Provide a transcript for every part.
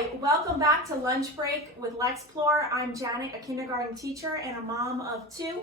Hi, welcome back to Lunch Break with Lexplore. I'm Janet, a kindergarten teacher and a mom of 2.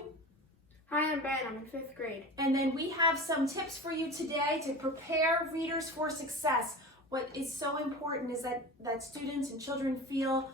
Hi, I'm Ben. I'm in 5th grade. And then we have some tips for you today to prepare readers for success. What is so important is that students and children feel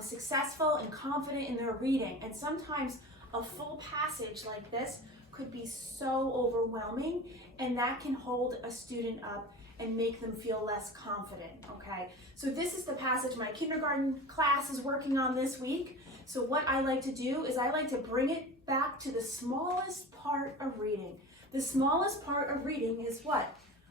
successful and confident in their reading. And sometimes a full passage like this could be so overwhelming, and that can hold a student up and make them feel less confident, okay? So this is the passage my kindergarten class is working on this week. So what I like to do is I like to bring it back to the smallest part of reading. The smallest part of reading is what?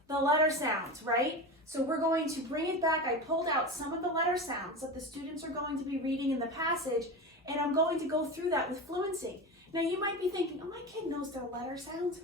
The letter sounds, right? So we're going to bring it back. I pulled out some of the letter sounds that the students are going to be reading in the passage, and I'm going to go through that with fluency. Now you might be thinking, oh, my kid knows their letter sounds.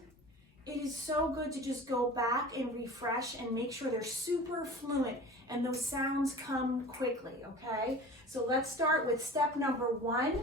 It is so good to just go back and refresh and make sure they're super fluent and those sounds come quickly, okay? So let's start with step number 1,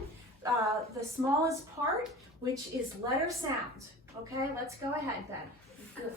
the smallest part, which is letter sounds. Okay, let's go ahead then. Good.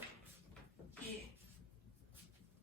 J.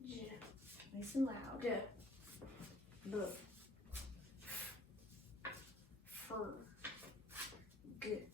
J. Nice and loud. D. B. Fur. Good.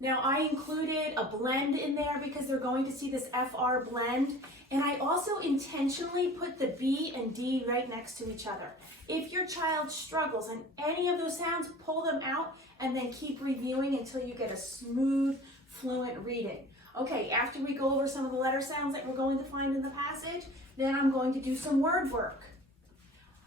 Now I included a blend in there because they're going to see this FR blend, and I also intentionally put the B and D right next to each other. If your child struggles in any of those sounds, pull them out and then keep reviewing until you get a smooth, fluent reading. Okay, after we go over some of the letter sounds that we're going to find in the passage, then I'm going to do some word work.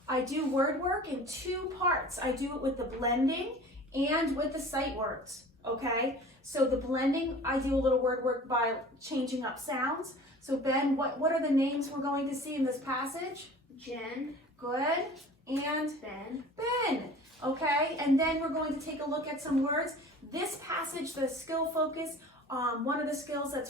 I do word work in 2 parts. I do it with the blending and with the sight words, okay? So the blending, I do a little word work by changing up sounds. So Ben, what are the names we're going to see in this passage? Jen. Good. And Ben. Ben. Okay, and then we're going to take a look at some words. This passage, the skill focus, one of the skills that's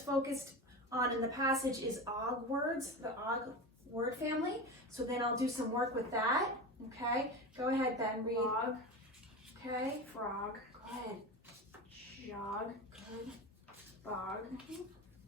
focused on in the passage is OG words, the OG word family. So then I'll do some work with that. Okay, go ahead, Ben, read. Log. Okay, Frog. go ahead. Jog. Good. Bog.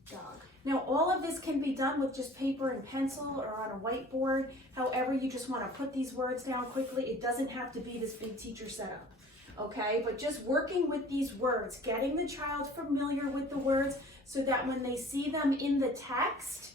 Dog. Now all of this can be done with just paper and pencil or on a whiteboard. However you just want to put these words down quickly. It doesn't have to be this big teacher setup. Okay, but just working with these words, getting the child familiar with the words so that when they see them in the text,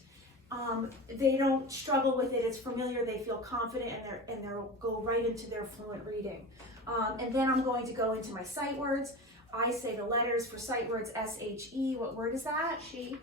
they don't struggle with it. It's familiar, they feel confident, and they'll go right into their fluent reading. And then I'm going to go into my sight words. I say the letters for sight words, S-H-E. What word is that? She.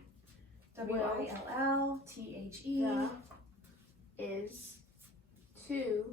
W-I-L-L-T-H-E. The. Is. To.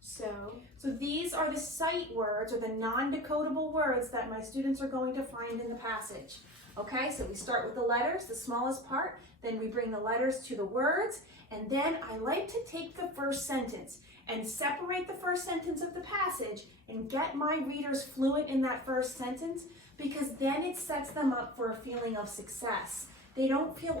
So. So these are the sight words, or the non-decodable words that my students are going to find in the passage. Okay, so we start with the letters, the smallest part, then we bring the letters to the words, and then I like to take the first sentence and separate the first sentence of the passage and get my readers fluent in that first sentence, because then it sets them up for a feeling of success. They don't feel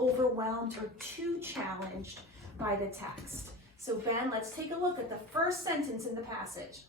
overwhelmed or too challenged by the text. So Ben, let's take a look at the first sentence in the passage.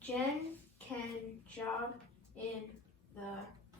Jen can jog in the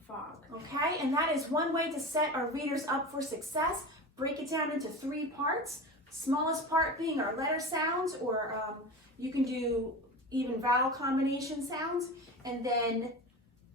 fog. Okay, and that is one way to set our readers up for success. Break it down into 3 parts. Smallest part being our letter sounds, or you can do even vowel combination sounds, and then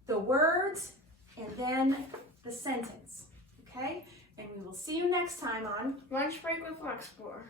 the words, and then the sentence. Okay, and we will see you next time on Lunch Break with Lexplore.